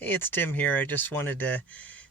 Hey, it's Tim here. I just wanted to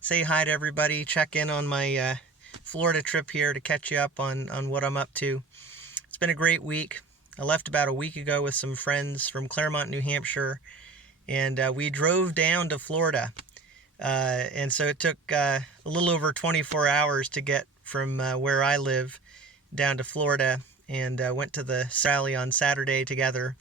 say hi to everybody, check in on my Florida trip here to catch you up on what I'm up to. It's been a great week. I left about a week ago with some friends from Claremont, New Hampshire, and we drove down to Florida. And so it took a little over 24 hours to get from where I live down to Florida, and went to the rally on Saturday together.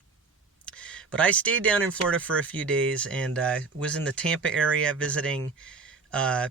But I stayed down in Florida for a few days and was in the Tampa area visiting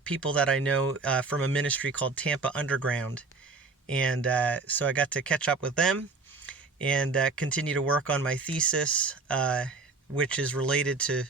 people that I know from a ministry called Tampa Underground. And so I got to catch up with them and continue to work on my thesis, which is related to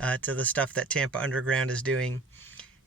the stuff that Tampa Underground is doing.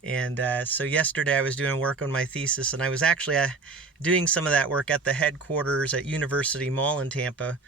And so yesterday I was doing work on my thesis, and I was actually doing some of that work at the headquarters at University Mall in Tampa,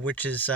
which is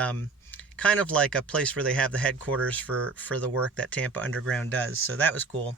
kind of like a place where they have the headquarters for the work that Tampa Underground does. So that was cool.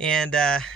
And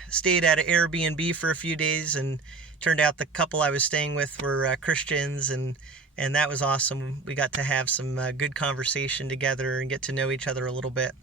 stayed at an Airbnb for a few days, and turned out the couple I was staying with were Christians, and that was awesome. We got to have some good conversation together and get to know each other a little bit.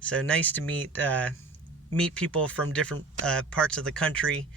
So nice to meet people from different parts of the country.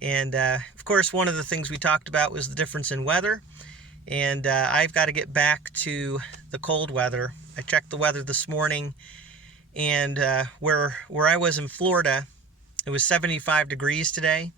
And of course, one of the things we talked about was the difference in weather. And I've got to get back to the cold weather. I checked the weather this morning, and where I was in Florida, it was 75 degrees today.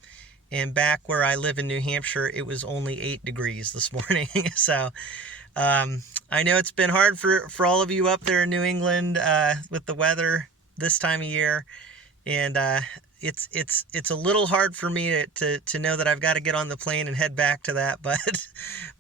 And back where I live in New Hampshire, it was only 8 degrees this morning. So I know it's been hard for all of you up there in New England with the weather this time of year. And it's a little hard for me to know that I've got to get on the plane and head back to that,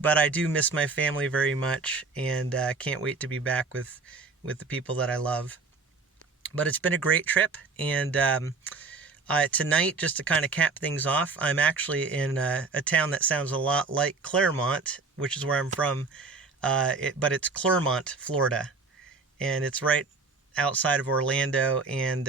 but I do miss my family very much, and can't wait to be back with the people that I love. But it's been a great trip, and tonight, just to kind of cap things off, I'm actually in a town that sounds a lot like Claremont, which is where I'm from, but it's Clermont, Florida, and it's right outside of Orlando, and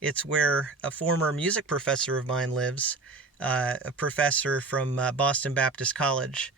it's where a former music professor of mine lives, a professor from Boston Baptist College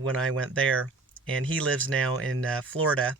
when I went there, and he lives now in Florida.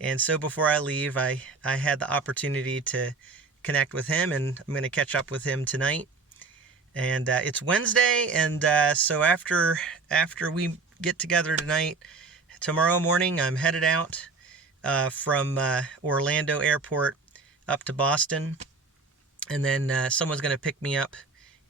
And so before I leave, I had the opportunity to connect with him, and I'm going to catch up with him tonight. And it's Wednesday, and so after we get together tonight, tomorrow morning I'm headed out from Orlando Airport up to Boston, and then someone's going to pick me up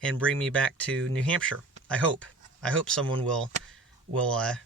and bring me back to New Hampshire. I hope someone will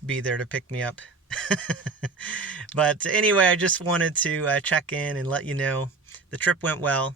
be there to pick me up. But anyway, I just wanted to check in and let you know the trip went well,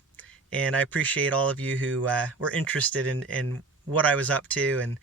and I appreciate all of you who were interested in what I was up to, and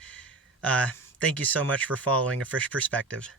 thank you so much for following A Fresh Perspective.